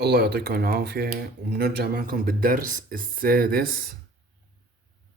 الله يعطيكم العافية، وبنرجع معكم بالدرس السادس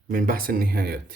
من بحث النهايات.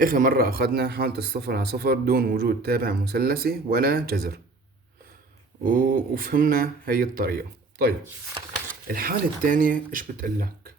آخر مرة أخذنا حالة الصفر على صفر دون وجود تابع مثلثي ولا جذر، وفهمنا هي الطريقة. طيب، الحالة الثانية إيش بتقلك؟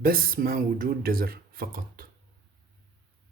بس مع وجود جذر فقط،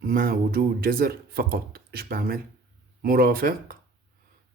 مع وجود جذر فقط. إيش بعمل؟ مرافق،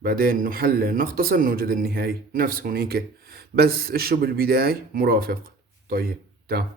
بعدين نحلل نختصر نوجد النهاية نفس هونيك، بس إيشو بالبداية مرافق. طيب تعال،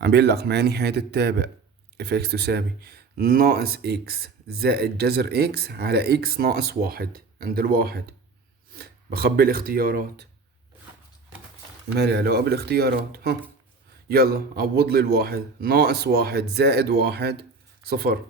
عم بيقول لك ما نهاية التابع اف اكس تساوي ناقص اكس زائد جذر اكس على اكس ناقص واحد. عند الواحد بخبي الاختيارات، مالي علاقة بالاختيارات. يلا عوض لي الواحد. ناقص واحد زائد واحد صفر،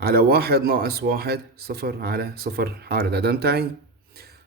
على واحد ناقص واحد صفر، على صفر حالة عدم تعيين.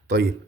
طيب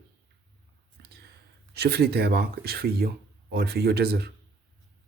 شوف لي تابعك ايش فيه. قال فيه جذر،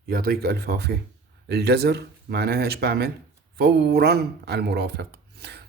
يعطيك ألف عافية. الجذر معناها ايش بعمل؟ فورا على المرافق.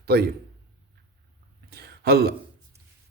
طيب هلا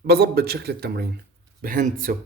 بظبط شكل التمرين بهندسه.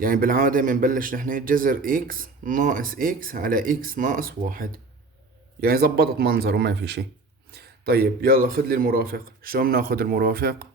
يعني بالعادة بنبلش نحن جذر اكس ناقص اكس على اكس ناقص واحد، يعني زبطت منظر وما في شي. طيب يلا خد لي المرافق. شو بناخد المرافق؟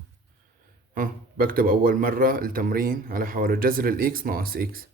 بكتب اول مرة التمرين على حواله جذر الاكس ناقص اكس،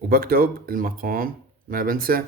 وبكتب المقام ما بنسى.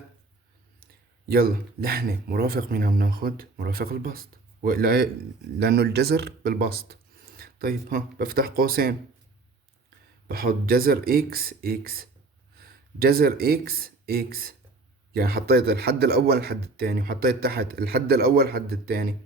يلا نحن مرافق مين عم ناخد؟ مرافق البسط، لأنه الجذر بالبسط. طيب بفتح قوسين، بحط جذر اكس اكس، جذر اكس اكس، يعني حطيت الحد الأول الحد التاني، وحطيت تحت الحد الأول الحد التاني.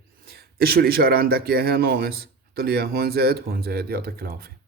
ايشو الإشارة عندك ياها؟ ناقص. حط لي هون زائد هون زائد، يعطيك العافية.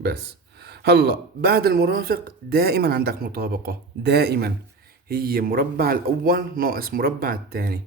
بس هلا بعد المرافق دائما عندك مطابقة، دائما هي مربع الأول ناقص مربع الثاني.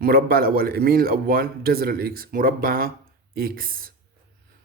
مربع الأول مين الأول؟ جذر الإكس، مربع إكس،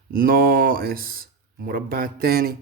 ناقص مربع الثاني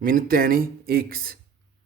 مين الثاني؟ إكس،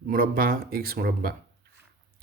مربع إكس مربع،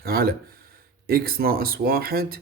على إكس ناقص واحد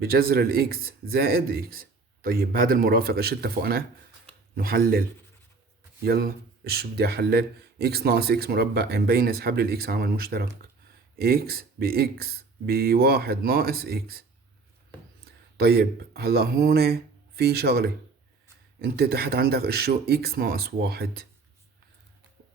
بجذر الإكس زائد إكس. طيب هذا المرافق إيش اتفقنا؟ نحلل. يلا ايش بدي احلل؟ اكس ناقص اكس مربع، مبين اسحب لي الاكس عامل مشترك، اكس باكس بواحد ناقص اكس. طيب هلا هون في شغلة، انت تحت عندك اشو؟ اكس ناقص واحد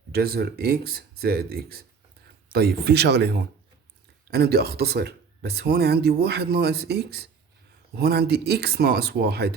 جذر اكس زائد اكس. طيب في شغلة هون، انا بدي اختصر، بس هون عندي واحد ناقص اكس، وهون عندي اكس ناقص واحد.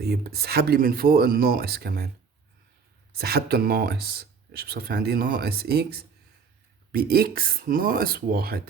طيب اسحب لي من فوق الناقص كمان. سحبت الناقص، ايش بصفي عندي؟ ناقص اكس بإكس ناقص واحد.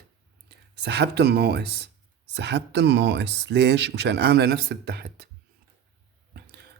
سحبت الناقص، سحبت الناقص ليش؟ مشان أعمل نفس التحت،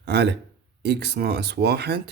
على إكس ناقص واحد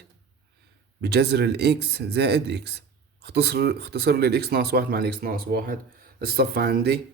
بجذر الإكس زائد إكس. اختصر لي الإكس ناقص واحد مع الإكس ناقص واحد. الصف عندي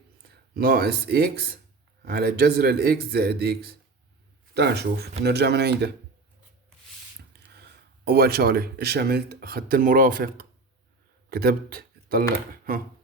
ناقص إكس على جذر الإكس زائد إكس. تعال نشوف، نرجع من عيدة. أول شغلة إيش عملت؟ أخدت المرافق، كتبت، طلع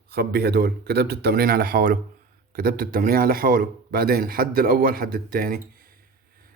خبي هدول، كتبت التمرين على حاله، كتبت التمرين على حاله. بعدين الحد الأول الحد التاني،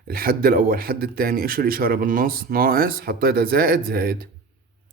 الحد الأول الحد التاني إيش الإشارة بالنص؟ ناقص، حطيتها زائد زائد.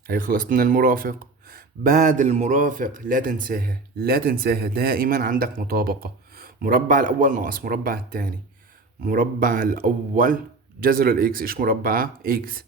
هي خلصت من المرافق. بعد المرافق لا تنساها، لا تنساها، دائما عندك مطابقة. مربع الأول ناقص مربع التاني. مربع الأول جذر الإكس إيش مربعه؟ إكس،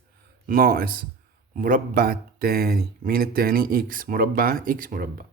ناقص مربع التاني مين التاني؟ إكس، مربع إكس مربع.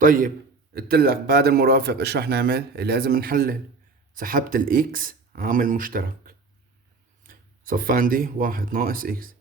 طيب قلتلك بعد المرافق ايش رح نعمل؟ لازم نحلل. سحبت الاكس عامل مشترك، صف عندي واحد ناقص اكس.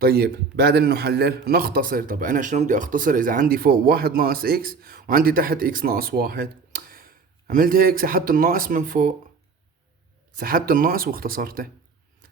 طيب بعد انه نحلل نختصر. طب انا شلون بدي اختصر اذا عندي فوق واحد ناقص اكس وعندي تحت اكس ناقص واحد؟ عملت هيك، سحبت الناقص من فوق، سحبت الناقص واختصرته.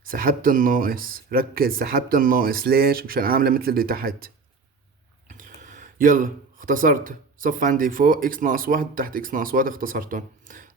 سحبت الناقص، ركز، سحبت الناقص ليش؟ مشان اعمله مثل اللي تحت. يلا اختصرت. صف عندي فوق اكس ناقص واحد تحت اكس ناقص واحد، اختصرتهم.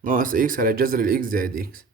ناقص اكس على جذر الاكس زائد اكس.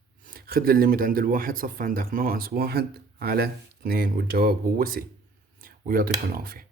خد لي الليمت عند الواحد، صف عندك ناقص واحد على اثنين، والجواب هو سي. ويعطيكم العافية.